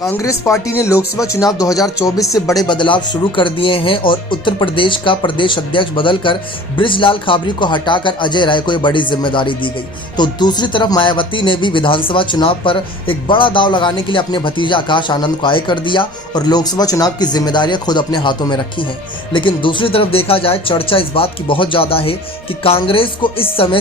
Congress party ने लोकसभा चुनाव 2024 से बड़े बदलाव शुरू कर दिए हैं और उत्तर प्रदेश का प्रदेश अध्यक्ष बदलकर बृजलाल खाबरी को हटाकर अजय राय को ये बड़ी जिम्मेदारी दी गई। तो दूसरी तरफ मायावती ने भी विधानसभा चुनाव पर एक बड़ा दांव लगाने के लिए अपने भतीजा आकाश आनंद को आए कर दिया और लोकसभा चुनाव की जिम्मेदारियां खुद अपने हाथों में रखी हैं। लेकिन दूसरी तरफ देखा जाए, चर्चा इस बात की बहुत ज़्यादा है कि कांग्रेस को इस समय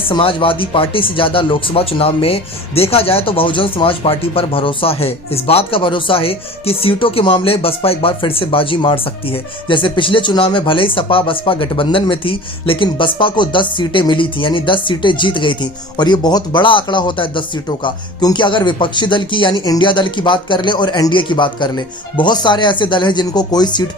समाजवादी पार्टी से ज़्यादा लोकसभा चुनाव में देखा जाए तो बहुजन समाज पार्टी पर भरोसा है। इस बात का भरोसा है कि सीटों के मामले बसपा एक बार फिर से बाजी मार सकती है। जैसे पिछले चुनाव में भले ही सपा बसपा गठबंधन में थी, लेकिन बसपा को 10 सीटें मिली थी, यानी 10 सीटें जीत गई थी। और ये बहुत बड़ा आंकड़ा होता है 10 सीटों का, क्योंकि अगर विपक्षी दल की यानी इंडिया दल की बात कर ले और एनडीए की बात कर ले, बहुत सारे ऐसे दल हैं जिनको कोई सीट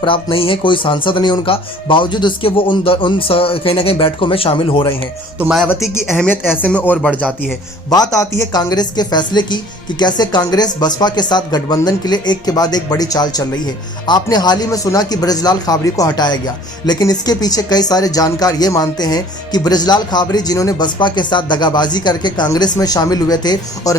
प्राप्त नहीं है, कोई सांसद नहीं उनका, बावजूद उसके वो उन कहीं ना कहीं बैठकों में शामिल हो रहे हैं। तो मायावती की अहमियत ऐसे में और बढ़ जाती है। बात आती है कांग्रेस के फैसले की कि कैसे कांग्रेस बसपा के साथ गठबंधन के लिए एक के बाद एक बड़ी चाल चल रही है। आपने हाल ही में सुना कि बृजलाल खाबरी को हटाया गया, लेकिन इसके पीछे कई सारे जानकार ये मानते हैं कि बृजलाल खाबरी, जिन्होंने बसपा के साथ दगाबाजी करके कांग्रेस में शामिल हुए थे और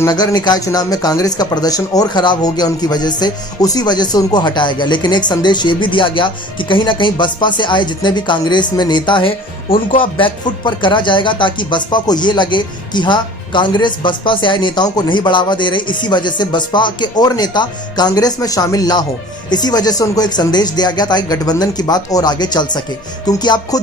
नगर निकाय चुनाव में कांग्रेस का प्रदर्शन और खराब हो गया उनकी वजह से, उसी वजह से उनको हटाया गया। लेकिन एक संदेश ये भी दिया गया कि कहीं ना कहीं बसपा से आए जितने भी कांग्रेस में नेता हैं उनको अब बैकफुट पर करा जाएगा, ताकि बसपा को ये लगे कि हाँ, कांग्रेस बसपा से आए नेताओं को नहीं बढ़ावा दे रही, इसी वजह से बसपा के और नेता कांग्रेस में शामिल ना हो। इसी वजह से उनको एक संदेश दिया गया ताकि गठबंधन की बात और आगे चल सके। क्योंकि आप खुद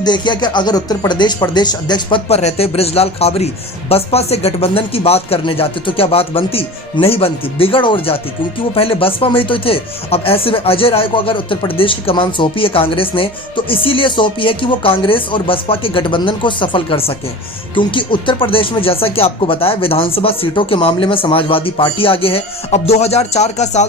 देखिए कि अगर उत्तर प्रदेश प्रदेश अध्यक्ष पद पर रहते बृजलाल खाबरी बसपा से गठबंधन की बात करने जाते तो क्या बात बनती? नहीं बनती, बिगड़ और जाती, क्योंकि वो पहले बसपा में ही तो थे। अब ऐसे में अजय राय को अगर उत्तर प्रदेश की कमान सौंपी है कांग्रेस ने, तो इसीलिए सौंपी है कि वो कांग्रेस और बसपा के गठबंधन को सफल कर सकें। क्योंकि उत्तर प्रदेश में जैसा कि आपको बताया, विधानसभा सीटों के मामले में समाजवादी पार्टी आगे है। अब 2004 का साल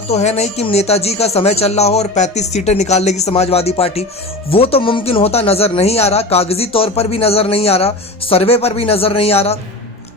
तो है नहीं कि नेताजी का समय चल रहा हो और 35 सीटें निकाल लेगी समाजवादी पार्टी। वो तो मुमकिन होता नजर नहीं आ रहा, कागजी तौर पर भी नजर नहीं आ रहा, सर्वे पर भी नजर नहीं आ रहा।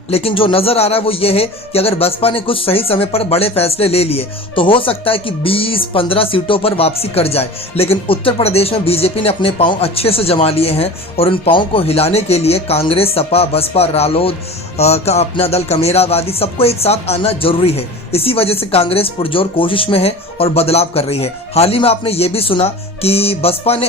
लेकिन जो नज़र आ रहा है वो ये है कि अगर बसपा ने कुछ सही समय पर बड़े फैसले ले लिए तो हो सकता है कि 20-15 सीटों पर वापसी कर जाए। लेकिन उत्तर प्रदेश में बीजेपी ने अपने पांव अच्छे से जमा लिए हैं और उन पांव को हिलाने के लिए कांग्रेस, सपा, बसपा, रालोद का अपना दल, कमेरावादी, सबको एक साथ आना जरूरी है। इसी वजह से कांग्रेस पुरजोर कोशिश में है और बदलाव कर रही है। हाल ही में आपने ये भी सुना कि बसपा ने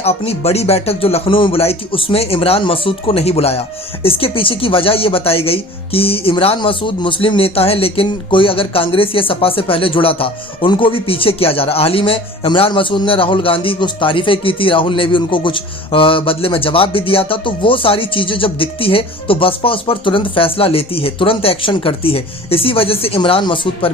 अपनी बड़ी बैठक जो लखनऊ में बुलाई थी उसमें इमरान मसूद को नहीं बुलाया। इसके पीछे की वजह ये बताई गई कि इमरान मसूद मुस्लिम नेता हैं, लेकिन कोई अगर कांग्रेस या सपा से पहले जुड़ा था उनको भी पीछे किया जा रहा है। हाल ही में इमरान मसूद ने राहुल गांधी को कुछ तारीफें की थी, राहुल ने भी उनको कुछ बदले में जवाब भी दिया था। तो वो सारी चीज़ें जब दिखती है तो बसपा उस पर तुरंत फैसला लेती है, तुरंत एक्शन करती है। इसी वजह से इमरान मसूद पर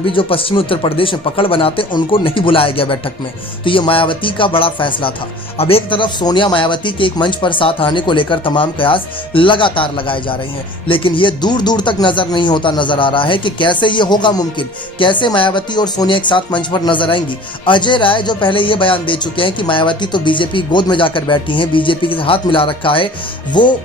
भी, जो पश्चिमी उत्तर प्रदेश में पकड़ बनाते, उनको नहीं बुलाया गया बैठक में। तो ये मायावती का बड़ा फैसला था। अब एक तरफ सोनिया मायावती के एक मंच पर साथ आने को लेकर तमाम कयास लगातार लगाए जा रहे हैं, लेकिन ये दूर दूर तक नजर नहीं होता नजर आ रहा है कि कैसे ये होगा मुमकिन, कैसे मायावती और सोनिया एक साथ मंच पर नजर आएंगी। अजय राय जो पहले ये बयान दे चुके हैं कि मायावती तो बीजेपी गोद में जाकर बैठी हैं, बीजेपी के हाथ मिला रखा है, वो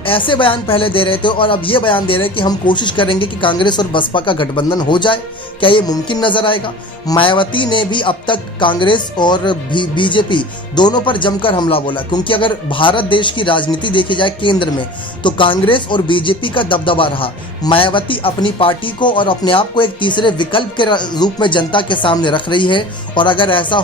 ऐसे बयान पहले दे रहे थे और अब ये बयान दे रहे हैं कि हम कोशिश करेंगे कि कांग्रेस और बसपा का गठबंधन हो जाए। क्या ये मुमकिन नजर आएगा? मायावती ने भी अब तक कांग्रेस और बीजेपी दोनों पर जमकर हमला बोला, क्योंकि अगर भारत देश की राजनीति देखी जाए केंद्र में तो कांग्रेस और बीजेपी का दबदबा रहा। मायावती अपनी पार्टी को और अपने आप को एक तीसरे विकल्प के रूप में जनता के सामने रख रही है, और अगर ऐसा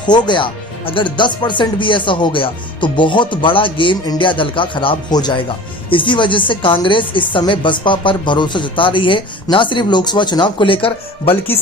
हो गया, अगर 10% भी ऐसा हो गया तो बहुत बड़ा गेम इंडिया दल का खराब हो जाएगा। इसी वजह से कांग्रेस इस समय बसपा पर भरोसा जता रही है, ना सिर्फ लोकसभा चुनाव को लेकर बल्कि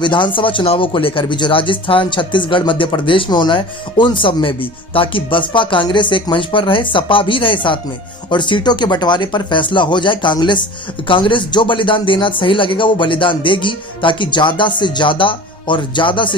विधानसभा चुनावों को लेकर भी, जो राजस्थान, छत्तीसगढ़, मध्य प्रदेश में होना है उन सब में भी, ताकि बसपा कांग्रेस एक मंच पर रहे, सपा भी रहे साथ में, और सीटों के बंटवारे पर फैसला हो जाए। कांग्रेस जो बलिदान देना सही लगेगा वो बलिदान देगी, ताकि ज़्यादा से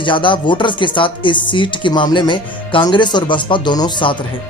ज़्यादा वोटर्स के साथ इस सीट के मामले में कांग्रेस और बसपा दोनों साथ रहे।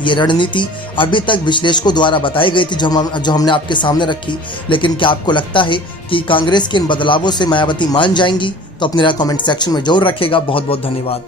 ये रणनीति अभी तक विश्लेषकों द्वारा बताई गई थी, जो हमने आपके सामने रखी। लेकिन क्या आपको लगता है कि कांग्रेस के इन बदलावों से मायावती मान जाएंगी? तो अपने कमेंट सेक्शन में जरूर रखेगा। बहुत बहुत धन्यवाद।